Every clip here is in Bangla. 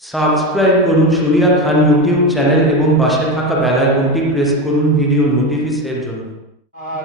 সাবস্ক্রাইব করুন শরিয়া খান ইউটিউব চ্যানেল এবং পাশে থাকা বেল আইকনটি প্রেস করুন ভিডিও নোটিফিকেশনের জন্য।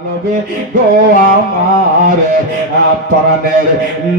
নবী গো আমার প্রাণের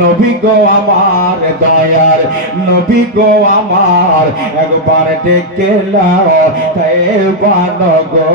নবী গো আমার দয়ার নবী গো আমার একবার ডেকে লাও তাইবান গো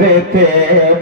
রেতে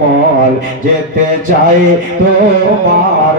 মল যেতে চাই তোমার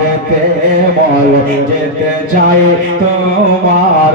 রেতে মল যেতে চাই তোমার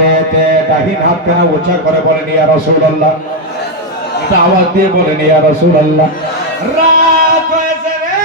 রেতে ডাহিন হাত কেন উঁচা করে বলেন ইয়া রাসূলুল্লাহ, আওয়াজ দিয়ে বলেন ইয়া রাসূলুল্লাহ। রাত হয়েছে রে,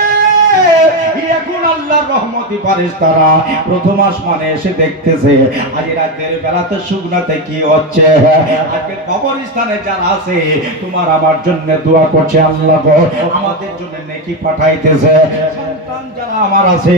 এখন আল্লাহর রহমতি ফেরেশতারা প্রথম আসমানে এসে দেখতেছে আজ রাতের বেলাতে শুকনাতে কি হচ্ছে। আজকে কবরস্থানে যারা আছে তোমার আমার জন্য দোয়া করছে, আল্লাহ গো আমাদের জন্য নেকি পাঠাইতেছে। সন্তান যারা আমার আছে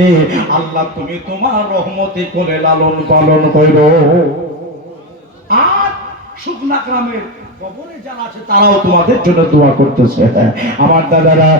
আল্লাহ তুমি তোমার রহমতি করে লালন পালন কইরো। আর শুকনা গ্রামের কবরে যারা আছে তারাও তোমাদের জন্য দোয়া করতেছে। আমার দাদারা,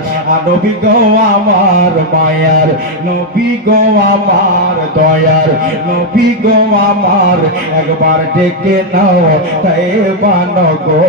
নবী গো আমার মায়ার নবী গো আমার দয়ার নবী গো আমার একবার ডেকে নাও তাইবান গো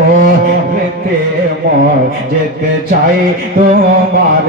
রেতে মল যেতে চাই তোমার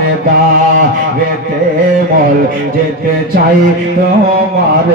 রেতে মল যেতে চাই তোমার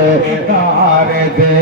রেতে।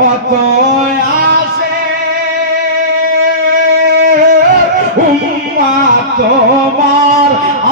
কত আসে উম্মাত তোমার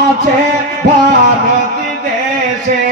আছে ভারত দেশে,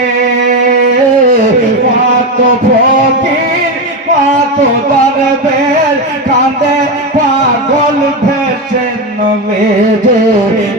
কত ফকির কত দরবেশ কাঁদে পাগল ভেসে নবেজে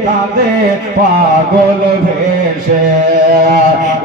কাঁদে পাগল ভেসে।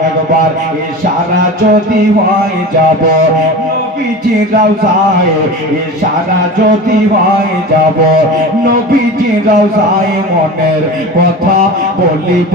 একবার ইশারা যদি হয় যাব নবীজি রওজায়, ইশারা যদি হয় যাব নবীজি রওজায়, মনের কথা বলিব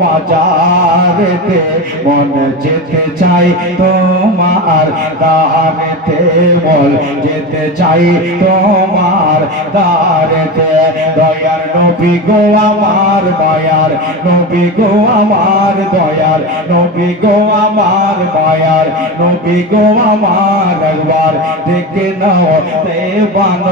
মাজারেতে মন যেতে চাই তোমার দারেতে মন যেতে চাই তোমার দারেতে। দয়ার নবী গো আমার মায়ার নবী গো আমার দয়ার নবী গো আমার মায়ার নবী গো আমার একবার দেখে নাও তাইবান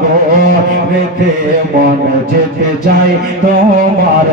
গো রেতে মন যেতে চাই তোমার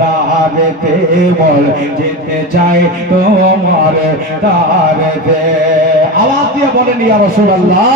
দারেতে মন যেতে চাই তোমার দারেতে। আওয়াজ দিয়ে বলেন ইয়া রাসূলুল্লাহ।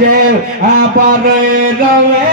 যে পারে রবে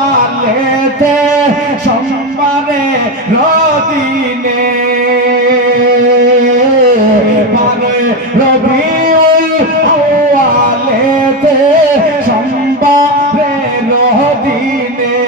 আলেতে সোমবারে রদিনে পারে রবিউল আওয়ালেতে সোমবারে রদিনে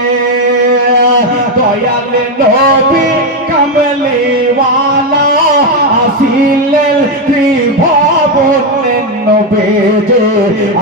দয়াল নবী কামলিওয়ালা আসিলেন ত্রিভুবনে নবীজি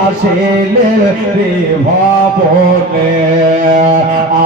আসিলেন ত্রিভুবনে।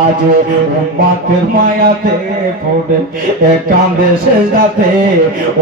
আজ উম্মতের মায়াতে পড়ে কাঁদে সেজদাতে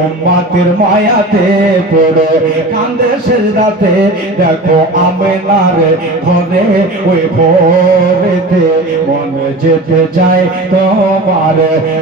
উম্মতের মায়াতে পড়ে কাঁদে সেজদাতে। দেখো আমেনার ঘরে ওই ভোরেতে মন যেতে চাই তোমার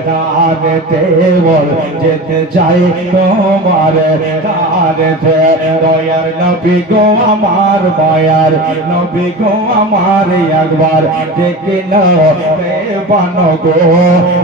দারেতে বল যেতে চাই তোমার দারেতে। দয়ার নবী গো আমার মায়ার নবী গো আমার একবার দেখে নাও তাইবান গো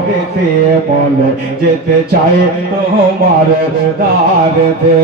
রেতে বল যেতে চাই তোমার দারেতে।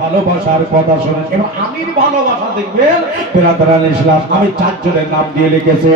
ভালোবাসার কথা শুনেন। এবার আমির ভালোবাসা দেখবেন বেরাদারান ইসলাম আমি চারজনের নাম দিয়ে লিখেছে।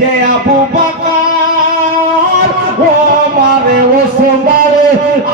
যে আবু বকর ওমর ওসমান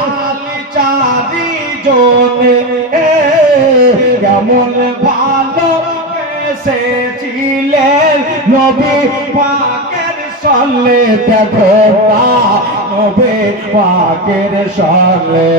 আলী চারিজনে কেমন ভালোবেসেছিলেন নবী পাকের সালে। দেখো নবী পাকের সালে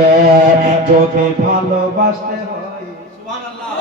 যদি ভালোবাসতে হয় সুবহানাল্লাহ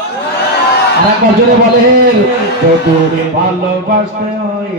জোরে বলেন যদি ভালোবাসতে হয়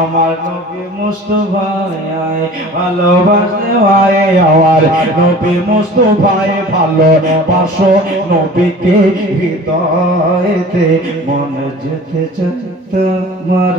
আমার নবী মুস্তাফায় ভালোবাসতে হয় আমার নবী মুস্তাফায় ভালোবাসো নবীকে হৃদয়েতে মন যেতে চায় তোমার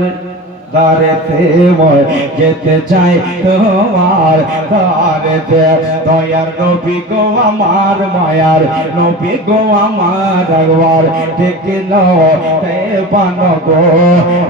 দারেতে মই যেতে চাই তোমার দারেতে দয়ার নবী গো আমার মায়ার নবী গো আমার একবার ডেকে নাও তে বানো গো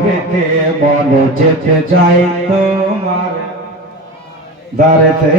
রেতে মন যেতে চাই তোমার দারেতে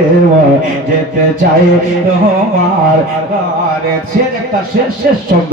যেতে চাই তোমার দারে শেষ একটা শেষ ছন্দ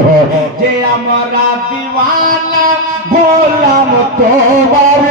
যে আমরা দিওয়ানা গোলাম তোমার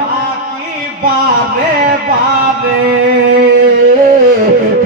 বাকি বারে বারে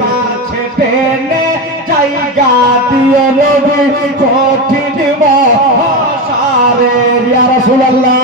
কাছে টেনে জায়গা দিও নবী কঠিন মহাসারে ইয়া রাসূলুল্লাহ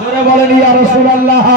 জোরে বলেন ইয়া রাসূলুল্লাহ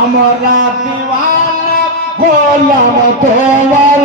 আমরা দিওয়ানা গোলাম তোমার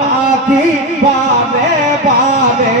বাকি বারে বারে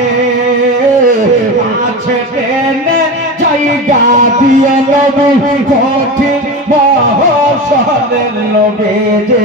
কাছে টেনে জায়গা দিয়ে নবী কঠিন মহাসারের নবী যে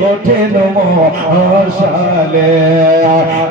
কঠিন মহাসারে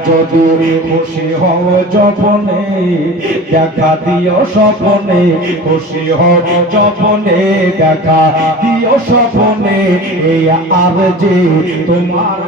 যদি খুশি হও যপনে দেখা দিও স্বপনে খুশি হও যপনে দেখা দিও স্বপনে এই আর যে তোমার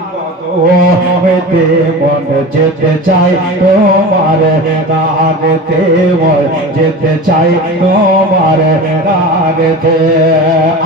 হইতে মন যেতে চাই তোমার দানেতে মন যেতে চাই তোমার দানেতে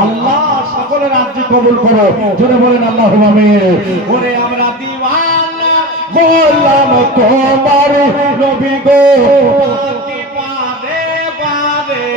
আল্লাহ সকলের রাজ্য কবুল করো জোরে বলেন আল্লাহুম্মা আমিন ওরে আমরা দিওয়ানা গোলাম তোমার নবী গো বাকি বারে বারে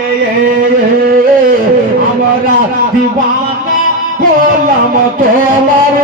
আমরা দিওয়ানা গোলাম তোমার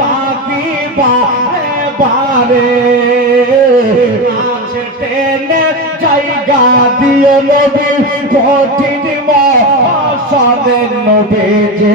বাকি বারে বারে কাছে টেনে জায়গা দিও নবী কঠিন মহাসারের নবী যে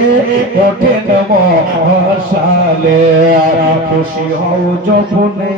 কঠিন মহাসারে খুশি হও যপনে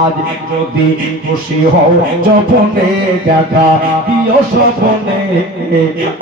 আজ যদি খুশি হও যপনে দেখা দিও স্বপনে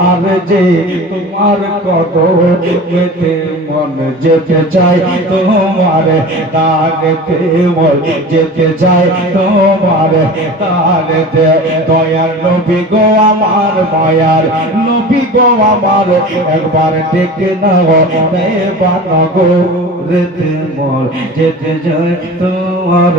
আর যে তোমার কদমেতে মন যেতে চাই তোমার দানেতে মন যেতে চাই তোমার দানেতে দয়ার নবী গো আমার মায়ার নবী গো আমার একবার ডেকে নাও বানো গো রেতে মোর যেতে যায় তোমার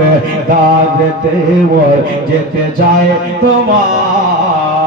দানেতে মোর যেতে যায় তোমার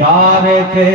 দারেতে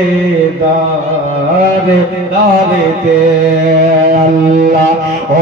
দারেতে আল্লাহ ও